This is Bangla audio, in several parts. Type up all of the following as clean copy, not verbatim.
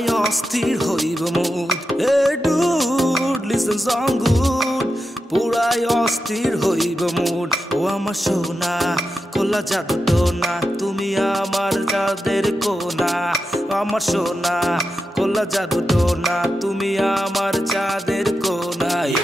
পুরাই অস্থির হইব মুড এ ডুড লিসেন সং গুড পুরাই অস্থির হইব মুড ও আমার সোনা কোলা জাদু টোনা তুমি আমার চাঁদের কোনা আমার সোনা কোলা জাদু টোনা তুমি আমার চাঁদের কোনায়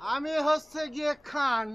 আমি হচ্ছে গিয়ে খান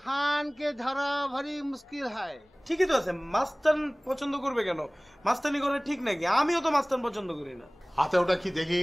খান কে ধরা ভারী মুশকিল হয় ঠিকই তো আছে মাস্তান পছন্দ করবে কেন মাস্তানি করে ঠিক নাকি আমিও তো মাস্তান পছন্দ করি না হাতে ওটা কি দেখি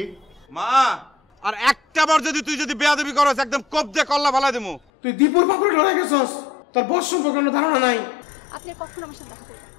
মা আর একটা বার যদি তুই যদি বেয়াদবি করস একদম কোপ দিয়ে কল্লা ফালাই দেবো তুই দীপুর পাপড়ে ঢলে গেছস তোর বস সম্পর্কে কোনো ধারণা নাই আপনি কখন আমার সাথে দেখা করবেন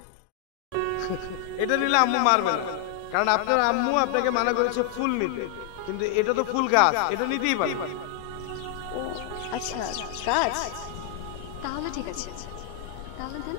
এটা নিলে আম্মু মারবে না কারণ আপনার আম্মু আপনাকে মানা করেছে ফুল নিতে কিন্তু এটা তো ফুল গাছ এটা নিতেই পারে ও আচ্ছা কাজ তাহলে ঠিক আছে তাহলে দেন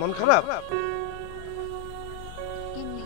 মন খারাপ এমনি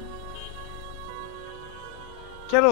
কেন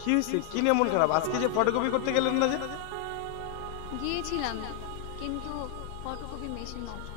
কি হয়েছে কি নিয়ে মন খারাপ আজকে যে ফটোকপি করতে গেলেন না যে গিয়েছিলাম কিন্তু ফটোকপি মেশিন নষ্ট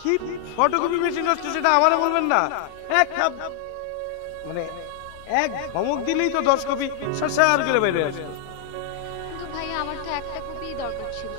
কি ফটোকপি মেশিন নষ্ট সেটা আমারে বলবেন না এক খাপ মানে এক ধমক দিলেই তো 10 কপি সার করে বেরিয়ে আসে কিন্তু ভাইয়া আমার তো একটা কপি দরকার ছিল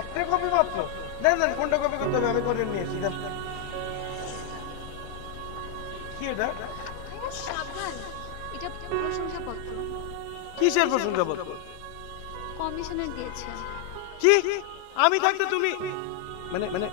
একটা কপি মাত্র দেন দেন কোনটা কপি করতে হবে আমি করে নিয়ে আসি দেন কি এটা ভাইয়া সাবধান এটা প্রশংসাপত্র কিসের প্রশংসাপত্র কমিশনার দিয়েছে কি আমি থাকতে তুমি মানে মানে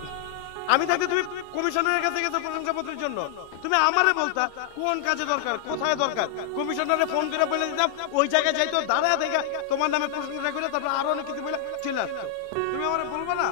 আমি থাকতে তুমি কমিশনারের কাছে গেছো প্রশংসাপত্রের জন্য তুমি আমারে বলতা কোন কাজে দরকার কোথায় দরকার কমিশনারে ফোন করে বলে দিতাম ওই জায়গায় যাইতো দাঁড়ায় দেখা তোমার নামে প্রশংসা করে তারপর আরো অনেক কিছু বলে চলে আসতো তুমি আমারে বলবা না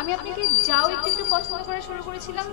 আমি আপনাকে যাও একটু একটু পছন্দ করা শুরু করেছিলাম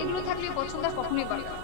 এগুলো থাকলে পছন্দ আর কখনোই করে না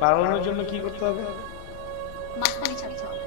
পালানোর জন্য কি করতে হবে মাস্তানি ছাড়তে হবে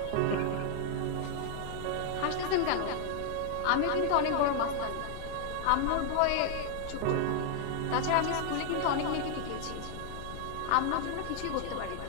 হাসতেছেন কেন আমিও কিন্তু অনেক বড় মাস্তান আম্মুর ভয়ে চুপ করে থাকি। তাছাড়া আমি স্কুলে কিন্তু অনেক মেয়েকে টিকিয়েছি আম্মুর জন্য কিছুই করতে পারি না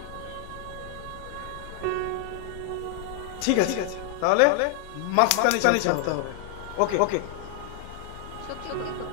ঠিক আছে তাহলে মাস্তানি ছাড়তে হবে ওকে ওকে সত্যি ওকে তো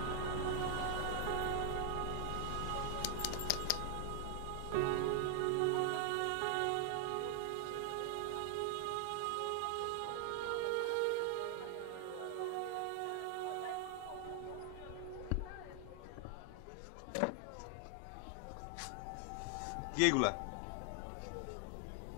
কি এগুলা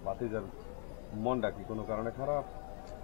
ভাতিজার মনটা কি কোনো কারণে খারাপ?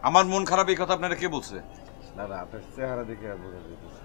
আমার মন খারাপ এই কথা আপনারা কে বলছে? না না, আপনার চেহারা দেখে আর বোঝা যাইতেছে।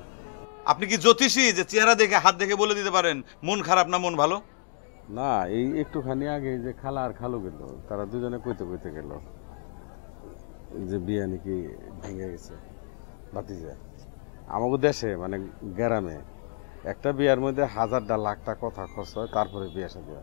আপনি কি জ্যোতিষী যে চেহারা দেখে হাত দেখে বলে দিতে পারেন মন খারাপ না মন ভালো? না, এই একটুখানি আগে যে খালা আর খালু গেল, তারা দুজনে কইতে কইতে গেল যে বিয়ে নাকি ভেঙে গেছে। ভাতিজা আমাদের দেশে মানে গ্রামে একটা বিয়ার মধ্যে হাজারটা লাখটা কথা খরচ হয়, তারপরে বিয়ে সাথে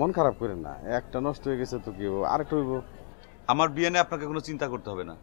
মন খারাপ করে না। একটা নষ্ট হয়ে গেছে তো কি হবো, আরেকটা হইব। আমার বিয়ে নিয়ে আপনাকে কোনো চিন্তা করতে হবে না।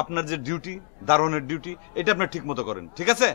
আপনার যে ডিউটি, দারোয়ানের ডিউটি, এটা আপনি ঠিক মতো করেন, ঠিক আছে?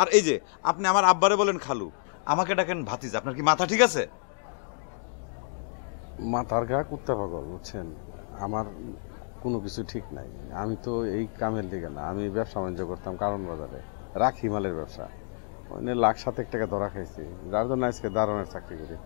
আর এই যে আপনি আমার আব্বারে বলেন খালু, আমাকে ডাকেন ভাতিজা, আপনার কি মাথা ঠিক আছে? মাথার ঘা কুত্তা পাগল, বুঝছেন? আমার কোনো কিছু ঠিক নাই। আমি তো এই কামের দিকে না, আমি ব্যবসা বাণিজ্য করতাম কারণ বাজারে, রাখি মালের ব্যবসা। ওখানে 1,60,000 টাকা ধরা খাইছি, যার জন্য আজকে দারোয়ানের চাকরি করি।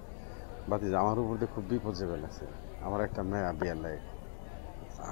ভাতিজা আমার উপর দিয়ে খুব বিপদ চেপে লাগছে। আমার একটা মেয়া বিয়ার লাগে,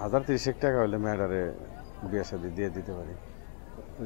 1,30,000 টাকা হলে মেয়েটারে বিয়ের সাথে দিয়ে দিতে পারি।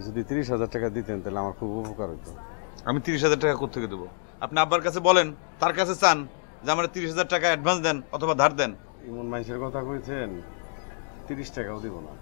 যদি 30,000 টাকা দিতেন তাহলে আমার খুব উপকার হতো। আমি 30,000 টাকা কোত্থেকে দেবো? আপনি আব্বার কাছে বলেন, তার কাছে চান যে আমার 30,000 টাকা অ্যাডভান্স দেন অথবা ধার দেন। এমন মানুষের কথা কইছেন, 30 টাকাও দিব না।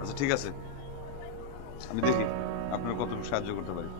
আচ্ছা ঠিক আছে, আমি দেখি আপনার কতটুকু সাহায্য করতে পারি।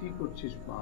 কি করছিস মা?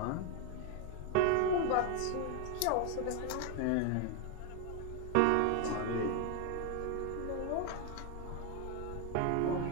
বাচ্চা কি অবস্থা দেখো না। হ্যাঁ আরে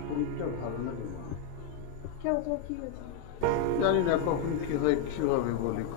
শরীরটা ভালো লাগে না। কেন তোমার কি হয়েছে? জানি না কখন কি হয় কিভাবে বলি ক।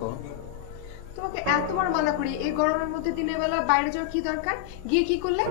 তোমাকে এতবার মানা করি এই গরমের মধ্যে দিনের বেলা বাইরে যাওয়ার কি দরকার? গিয়ে কি করলে?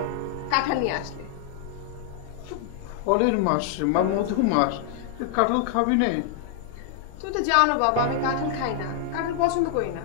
কাঁঠাল নিয়ে আসলে। ফলের মাস মা, মধু মাস, কাঁঠাল খাবি না? তুমি তো জানো বাবা আমি কাঁঠাল খাই না, কাঁঠাল পছন্দ করি না।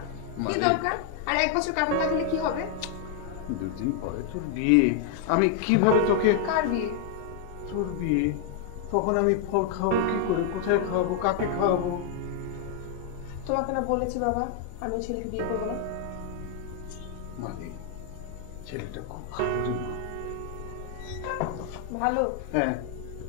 কি দরকার? আর 1 বছর কাঁঠাল না খেলে কি হবে? 2 দিন পরে তোর বিয়ে, আমি কিভাবে তোকে। কার বিয়ে? তোর বিয়ে, তখন আমি ফল খাওয়াবো কি করে, কোথায় খাওয়াবো, কাকে খাওয়াবো? তোমাকে না বলেছি বাবা আমি ওই ছেলেকে বিয়ে করবো না। মানে ছেলেটা খুব ভালো রে মা। ভালো? হ্যাঁ।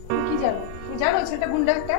তুমি কি জানো? তুমি জানো ওই ছেলেটা গুন্ডা একটা?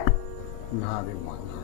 না রে মা, না,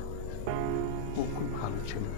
ও খুব ভালো ছেলে।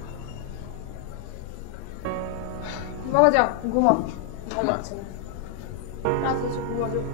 বাবা যাও ঘুমাও, ভালো লাগছে না, রাত হচ্ছে, ঘুমাও যাও।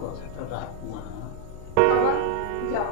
কথাটা রাখ মা। বাবা যাও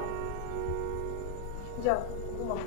যাও ঘুমাও।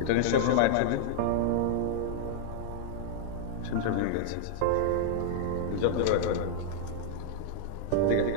এটা নিশ্চয়ই আপনার মায়ের ছবি। সেটা ভেঙে গেছে, যত্ন করে রাখবেন। ঠিক আছে,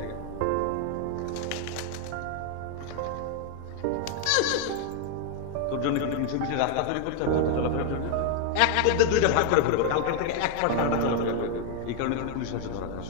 তোর জন্য কিন্তু কিছু কিছু রাস্তা তৈরি করতে হবে, চলাফেরা করতে হবে। এক পথে 2টা ভাগ করে ফেলবো, কালকে থেকে এক পাট হাঁটা চলাফেরা করবে। এই কারণে কিন্তু পুলিশ হাতে ধরা খাস।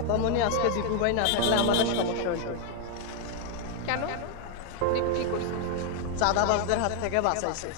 আপামনি আজকে দীপু ভাই না থাকলে আমাদের সমস্যা হইতো। কেন? দীপু কি করছে? চাঁদাবাজদের হাত থেকে বাঁচাইছে।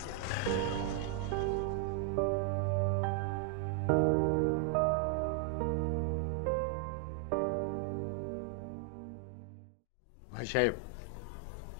ভাই সাহেব,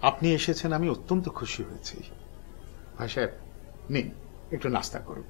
আপনি এসেছেন, আমি অত্যন্ত খুশি হয়েছি। ভাই সাহেব নিন, একটু নাস্তা করুন।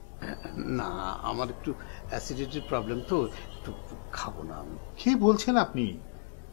না, আমার একটু অ্যাসিডিটির প্রবলেম তো, একটু খাবো না আমি। কি বলছেন আপনি?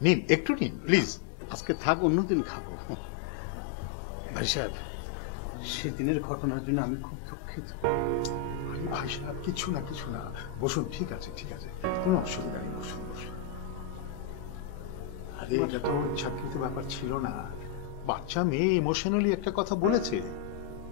নিন, একটু নিন প্লিজ। আজকে থাক, অন্যদিন খাবো। ভাই সাহেব, সেদিনের ঘটনার জন্য আমি খুব দুঃখিত। আরে ভাই সাহেব, কিছু না কিছু না, বসুন। ঠিক আছে ঠিক আছে, কোনো অসুবিধা নেই, বসুন বসুন। আরে এটা তো ইচ্ছাকৃত ব্যাপার ছিল না। বাচ্চা মেয়ে ইমোশনালি একটা কথা বলেছে,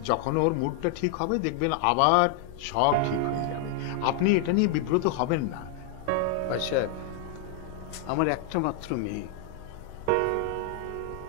যখন ওর মুডটা ঠিক হবে দেখবেন আবার সব ঠিক হয়ে যাবে। আপনি এটা নিয়ে বিব্রত হবেন না। ভাই সাহেব, আমার একটা মাত্র মেয়ে,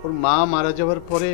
ওর মা মারা যাওয়ার পরে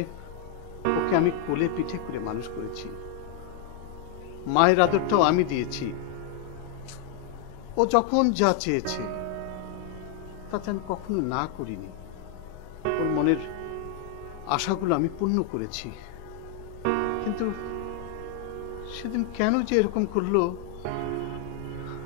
ওকে আমি কোলে পিঠে করে মানুষ করেছি। মায়ের আদরটাও আমি দিয়েছি। ও যখন যা চেয়েছে তাতে আমি কখনো না করিনি। ওর মনের আশাগুলো আমি পূর্ণ করেছি। কিন্তু সেদিন কেন যে এরকম করলো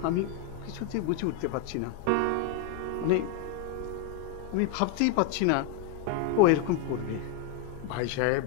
আমি কিছুতেই বুঝে উঠতে পারছি না। মানে আমি ভাবতেই পারছি না ও এরকম করবে। ভাই সাহেব,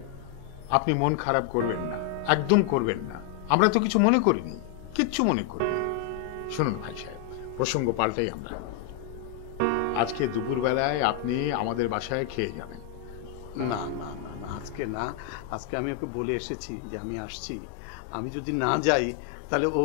আপনি মন খারাপ করবেন না, একদম করবেন না। আমরা তো কিছু মনে করিনি, কিচ্ছু মনে করিনি। শুনুন ভাই সাহেব, প্রসঙ্গ পাল্টাই আমরা। আজকে দুপুরবেলায় আপনি আমাদের বাসায় খেয়ে যাবেন। না না না না, আজকে না। আজকে আমি ওকে বলে এসেছি যে আমি আসছি। আমি যদি না যাই তাহলে ও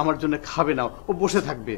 আমার জন্য খাবে না, ও বসে থাকবে।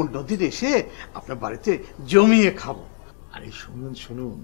অন্যদিন এসে আপনার বাড়িতে জমিয়ে খাবো। আরে শুনুন শুনুন,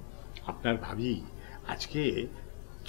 আপনার ভাবি আজকে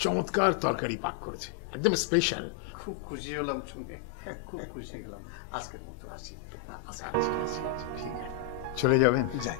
চমৎকার তরকারি পাক করেছে, একদম স্পেশাল। খুব খুশি হলাম শুনে, খুব খুশি হলাম। আজকের মতো আসি। আচ্ছা, ঠিক আছে, চলে যাবেন? যাই।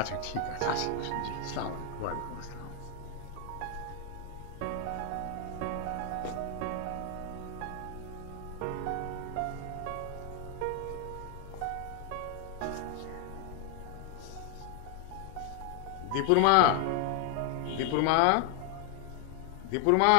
আচ্ছা ঠিক আছে, আসি। জি, আসসালামু আলাইকুম। ওয়ালাইকুম আসসালাম। দীপুর মা, দীপুর মা, দীপুর মা।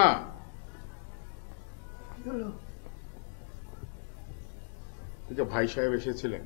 এই যে ভাই সাহেব এসেছিলেন,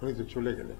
উনি তো চলে গেলেন।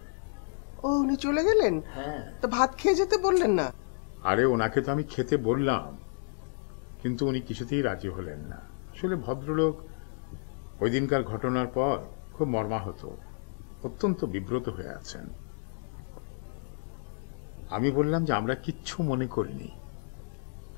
ও, উনি চলে গেলেন? হ্যাঁ। তো ভাত খেয়ে যেতে বললেন না? আরে ওনাকে তো আমি খেতে বললাম, কিন্তু উনি কিছুতেই রাজি হলেন না। আসলে ভদ্রলোক ওই দিনকার ঘটনার পর খুব মর্মাহত, অত্যন্ত বিব্রত হয়ে আছেন। আমি বললাম যে আমরা কিচ্ছু মনে করিনি,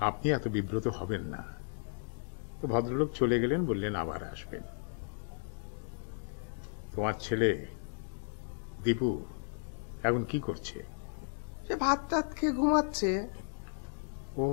আপনি এত বিব্রত হবেন না। তো ভদ্রলোক চলে গেলেন, বললেন আবার আসবেন। তোমার ছেলে দীপু এখন কি করছে? সে ভাত টাত খেয়ে ঘুমাচ্ছে। ও,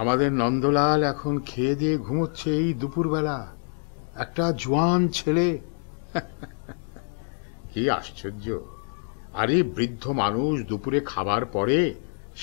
আমাদের নন্দলাল এখন খেয়ে দিয়ে ঘুমোচ্ছে এই দুপুরবেলা? একটা জোয়ান ছেলে! কি আশ্চর্য! আরে বৃদ্ধ মানুষ দুপুরে খাবার পরে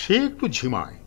সে একটু ঝিমায়,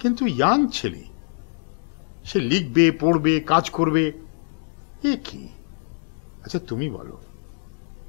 কিন্তু ইয়াং ছেলে সে লিখবে, পড়বে, কাজ করবে। এ কি? আচ্ছা তুমি বলো,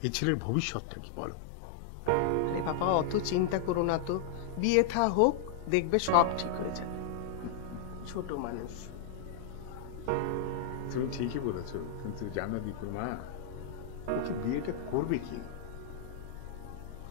এই ছেলের ভবিষ্যৎটা কি বলো? আরে বাবা, অত চিন্তা করো না তো, বিয়ে থা হোক, দেখবে সব ঠিক হয়ে যাবে। ছোট মানুষ। তুমি ঠিকই বলেছো, কিন্তু জানো দীপুর মা, ওকে বিয়েটা করবে কি?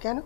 কেন?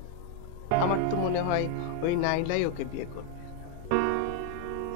আমার তো মনে হয় ওই নাইলাই ওকে বিয়ে করবে।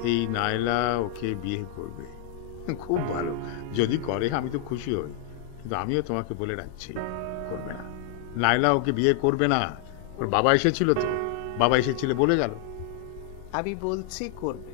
এই নায়লা ওকে বিয়ে করবে? খুব ভালো, যদি করে আমি তো খুশি হই, কিন্তু আমিও তোমাকে বলে রাখছি, করবে না। নায়লা ওকে বিয়ে করবে না। ওর বাবা এসেছিল তো, বাবা এসেছিল বলে গেল। আমি বলছি করবে।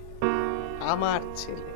আমার ছেলে,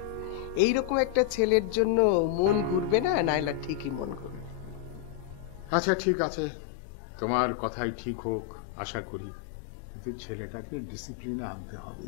এইরকম একটা ছেলের জন্য মন ঘুরবে না? নাইলা ঠিকই মন ঘুরবে। আচ্ছা ঠিক আছে, তোমার কথাই ঠিক হোক, আশা করি, কিন্তু ছেলেটাকে ডিসিপ্লিনে আনতে হবে।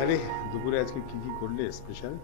আরে দুপুরে আজকে কি কি করলে স্পেশাল?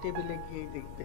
টেবিলে গিয়ে দেখবে।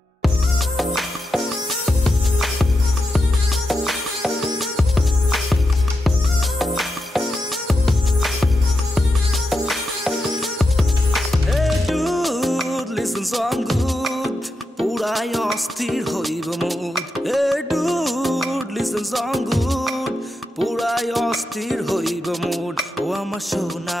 song good পুরাই অস্থির হইব mood Hey dude listen song good পুরাই অস্থির হইব মুড ও আমার সোনা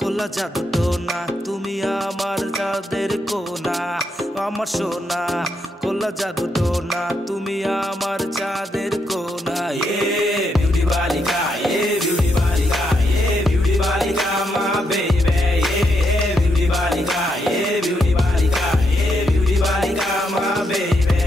কোলা জাদু টোনা তুমি আমার চাঁদের কোনা আমার সোনা কোলা জাদু টোনা তুমি আমার চাঁদের কোনা বিউটি বালিকা বিউটি বালিকা বিউটি বালিকা মা বেবি বিউটি বালিকা বিউটি বালিকা বিউটি বালিকা মা বেবি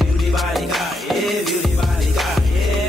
বিউটি বালিকা বিউটি বালিকা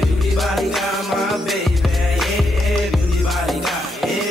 বিউটি বালিকা মা বেবি বিউটি বালিকা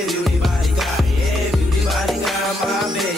বিউটি বালিকা বিউটি বালিকা মা বেবি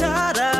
ছাড়া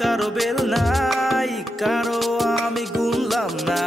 কারো বেল নাই কারো আমি গুনলাম না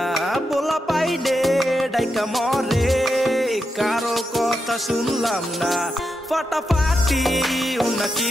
বলা পাইলে ডাইকা মরে কারো কথা শুনলাম না ফাটাফাটি নাকি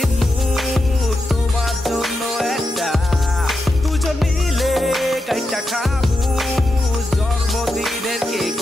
তোমার জন্য একটা দুজন মিলে কাইটা খাবো জন্মদিনের কেক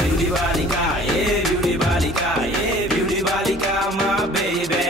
বিউটি বালিকা বিউটি বালিকা বিউটি বালিকা মা বেবি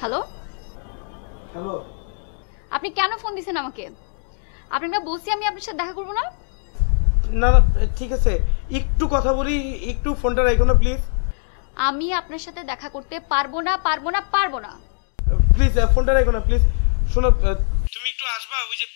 হ্যালো হ্যালো, আপনি কেন ফোন দিছেন আমাকে? আপনাকে বলছি আমি আপনার সাথে দেখা করব না। না না ঠিক আছে, একটু কথা বলি, একটু ফোনটা রাখো না প্লিজ। আমি আপনার সাথে দেখা করতে পারবো না পারবো না পারবো না। প্লিজ ফোনটা রাখো না প্লিজ। শোনো, তুমি একটু আসবা, ওই যে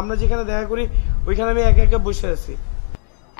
আমরা যেখানে দেখা করি ওইখানে আমি একা একা বসে আছি।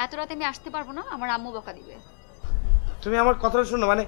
এত রাতে আমি আসতে পারবো না, আমার আম্মু বকা দিবে। তুমি আমার কথাটা শোনো, মানে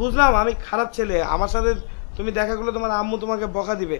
বুঝলাম আমি খারাপ ছেলে, আমার সাথে তুমি দেখা করলে তোমার আম্মু তোমাকে বকা দিবে,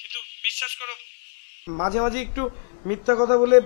কিন্তু বিশ্বাস করো মাঝে মাঝে একটু মিথ্যা কথা বলে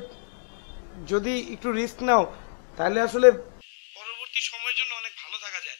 যদি একটু রিস্ক নাও তাহলে আসলে পরবর্তী সময়ের জন্য অনেক ভালো থাকা যায়।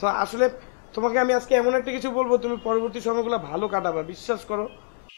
তো আসলে তোমাকে আমি আজকে এমন একটা কিছু বলবো, তুমি পরবর্তী সময়গুলো ভালো কাটাবা, বিশ্বাস করো।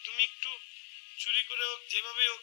তুমি একটু চুরি করে হোক, যেভাবে হোক,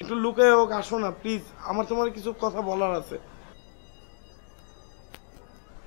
একটু লুকায় হোক আসো না প্লিজ, আমার তোমার কিছু কথা বলার আছে।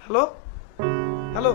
হ্যালো হ্যালো,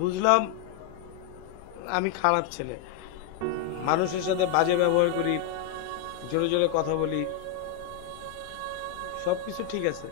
বুঝলাম আমি খারাপ ছেলে, মানুষের সাথে বাজে ব্যবহার করি, জোরে জোরে কথা বলি, সবকিছু ঠিক আছে,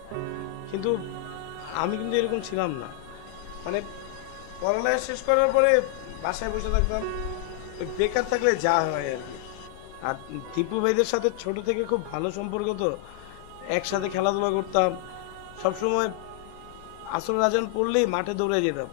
কিন্তু আমি কিন্তু এরকম ছিলাম না। মানে পড়ালেখা শেষ করার পরে বাসায় বসে থাকতাম, বেকার থাকলে যা হয় আর কি। আর দীপু ভাইদের সাথে ছোট থেকে খুব ভালো সম্পর্ক, তো একসাথে খেলাধুলা করতাম, সবসময় আসর রাজান পড়লেই মাঠে দৌড়ে যেতাম।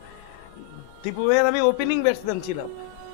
দীপু ভাইয়ের আমি ওপেনিং ব্যাটসম্যান ছিলাম,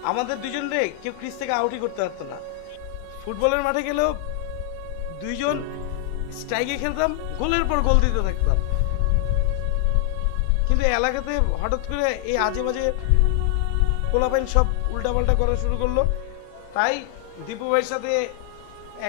আমাদের দুজনরে কেউ ক্রিজ থেকে আউটই করতে পারতো না। ফুটবলের মাঠে গেলেও দুইজন স্ট্রাইকে খেলতাম, গোলের পর গোল দিতে থাকতাম। কিন্তু এলাকাতে হঠাৎ করে এই আজে বাজে পোলাপাইন সব উল্টাপাল্টা করা শুরু করলো, তাই দীপু ভাইয়ের সাথে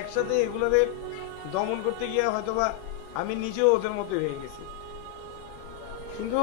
একসাথে এগুলোরে দমন করতে গিয়ে হয়তোবা আমি নিজেও ওদের মতো হয়ে গেছি। কিন্তু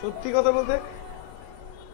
সত্যি কথা বলতে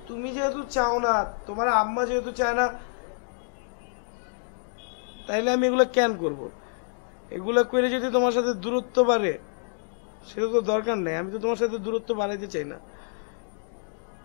তুমি যেহেতু চাও না, তোমার আম্মা যেহেতু চায় না, তাইলে আমি এগুলো কেন করব? এগুলো করে যদি তোমার সাথে দূরত্ব বাড়ে সেটা তো দরকার নেই। আমি তো তোমার সাথে দূরত্ব বাড়াইতে চাই না,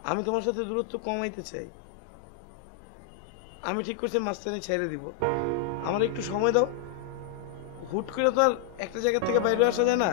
আমি তোমার সাথে দূরত্ব কমাইতে চাই। আমি ঠিক করছি মাস্টারি ছেড়ে দিব, আমার একটু সময় দাও। হুট করে তো আর একটা জায়গা থেকে বাইরে আসা যায় না।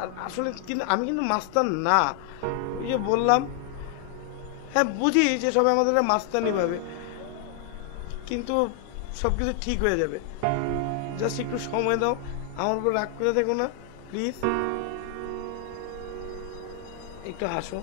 আর আসলে কিন্তু আমি কিন্তু মাস্তান না, ওই যে বললাম, হ্যাঁ বুঝি যে সবাই আমাদের মাস্তানি ভাবে, কিন্তু সবকিছু ঠিক হয়ে যাবে। জাস্ট একটু সময় দাও, আমার উপর রাগ করে থেকো না প্লিজ, একটু হাসো।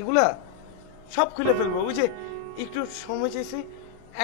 এগুলা সব খুলে ফেলবো, ওই যে একটু সময় চাইছি,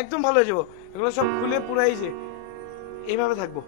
একদম ভালো হয়ে যাবো। এগুলো সব খুলে পুরাই যে এইভাবে থাকবো,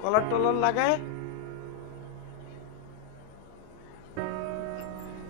কলার টলার লাগায়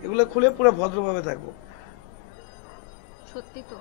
এগুলো খুলে পুরো ভদ্রভাবে থাকবো। সত্যি তো?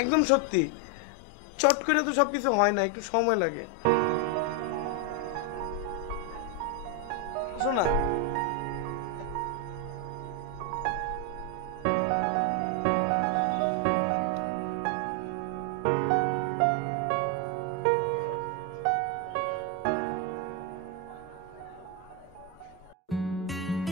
একদম সত্যি, চট করে তো সবকিছু হয় না, একটু সময় লাগে। শোনা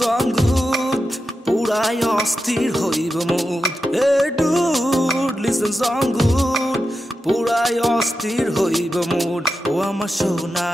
song good, পুরাই অস্থির হইব mood. Hey dude, listen song good, পুরাই অস্থির হইব মুড ও আমার সোনা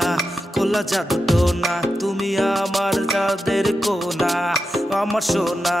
খোলা জাদু টোনা তুমি আমার চাঁদের কোনা আমার সোনা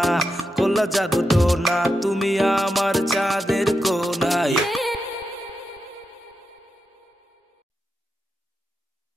খোলা জাদু টোনা তুমি আমার চাঁদের কোনা